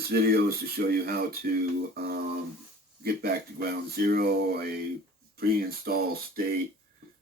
This video is to show you how to get back to ground zero, a pre-install state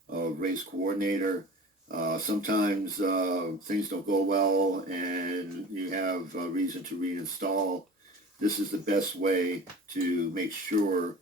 of race coordinator. Sometimes things don't go well and you have a reason to reinstall. This is the best way to make sure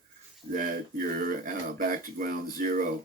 that you're back to ground zero.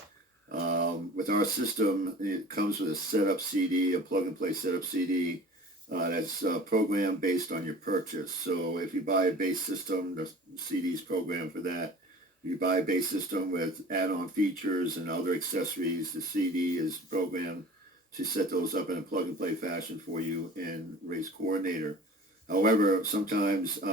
With our system, it comes with a setup CD, a plug-and-play setup CD. That's programmed based on your purchase. So if you buy a base system, the CD is programmed for that. If you buy a base system with add-on features and other accessories, the CD is programmed to set those up in a plug-and-play fashion for you in Race Coordinator. However, sometimes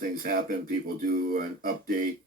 things happen. People do an update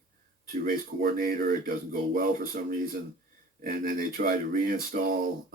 to Race Coordinator. It doesn't go well for some reason. And then they try to reinstall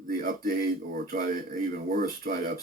the update, or try to, even worse, try to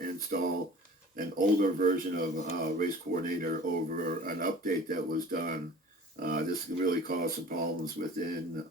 install an older version of Race Coordinator over an update that was done. This can really cause some problems within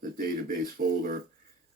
the database folder.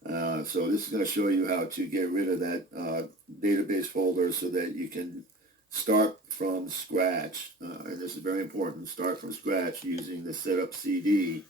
So this is going to show you how to get rid of that database folder so that you can start from scratch. And this is very important. Start from scratch using the setup CD.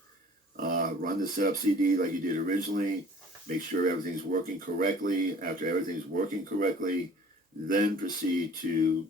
Run the setup CD like you did originally. Make sure everything's working correctly. After everything's working correctly, then proceed to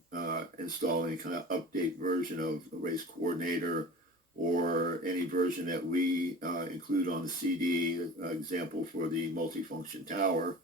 install any kind of update version of Race Coordinator or any version that we include on the CD. Example for the multifunction tower.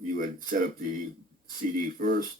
You would set up the CD first,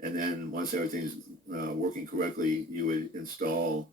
and then once everything's working correctly, you would install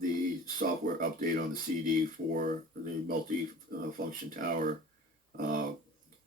the software update on the CD for the multi-function tower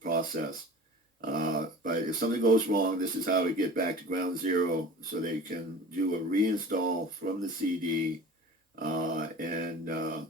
process. But if something goes wrong, this is how to get back to ground zero, so they can do a reinstall from the CD and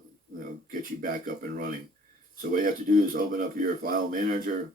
get you back up and running. So what you have to do is open up your file manager,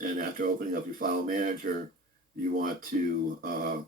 and after opening up your file manager, you want to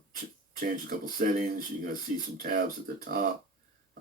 change a couple settings. You're going to see some tabs at the top.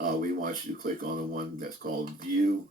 We want you to click on the one that's called View.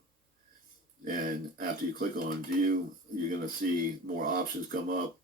And after you click on View, you're going to see more options come up.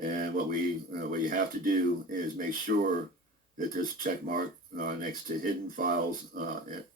And what you have to do is make sure that there's a check mark next to hidden files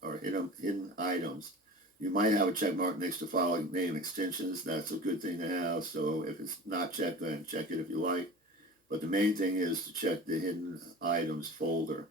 or hidden items. You might have a check mark next to file name extensions. That's a good thing to have. So if it's not checked, go ahead and check it if you like. But the main thing is to check the hidden items folder.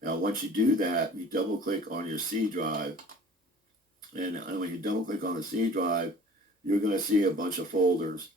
Now, once you do that, you double click on your C drive. And when you double click on the C drive, you're going to see a bunch of folders,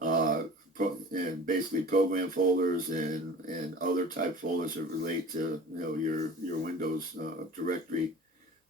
and basically program folders and other type folders that relate to your Windows directory.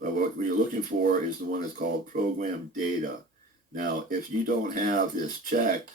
But what you're looking for is the one that's called program data. Now, if you don't have this checked,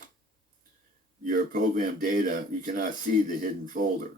your program data, you cannot see the hidden folder.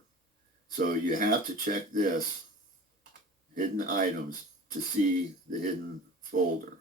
So you have to check this, hidden items, to see the hidden folder.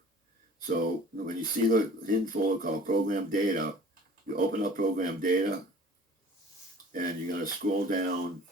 So when you see the hidden folder called program data, you open up program data, and you're going to scroll down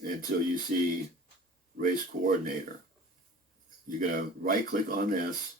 until you see Race Coordinator. You're going to right click on this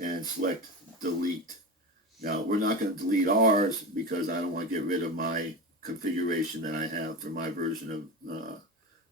and select delete. Now, we're not going to delete ours because I don't want to get rid of my configuration that I have for my version of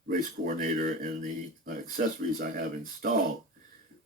Race Coordinator and the accessories I have installed.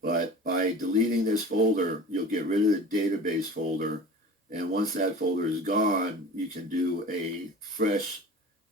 But by deleting this folder, you'll get rid of the database folder. And once that folder is gone, you can do a fresh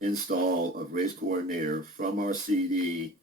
install of Race Coordinator from our CD.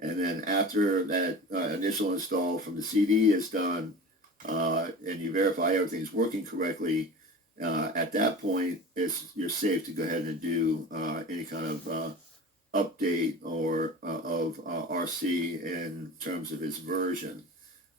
And then after that initial install from the CD is done, and you verify everything's working correctly, at that point, you're safe to go ahead and do any kind of update or of RC in terms of its version.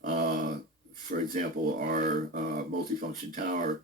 For example, our multifunction tower,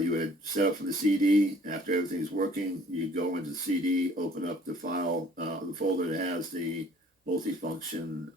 you would set up from the CD. After everything's working, you go into the CD, open up the file, the folder that has the multifunction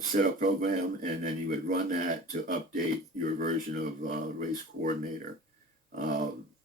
setup program, and then you would run that to update your version of Race Coordinator.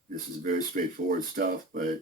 This is very straightforward stuff, but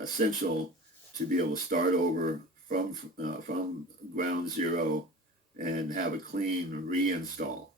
essential to be able to start over from ground zero and have a clean reinstall.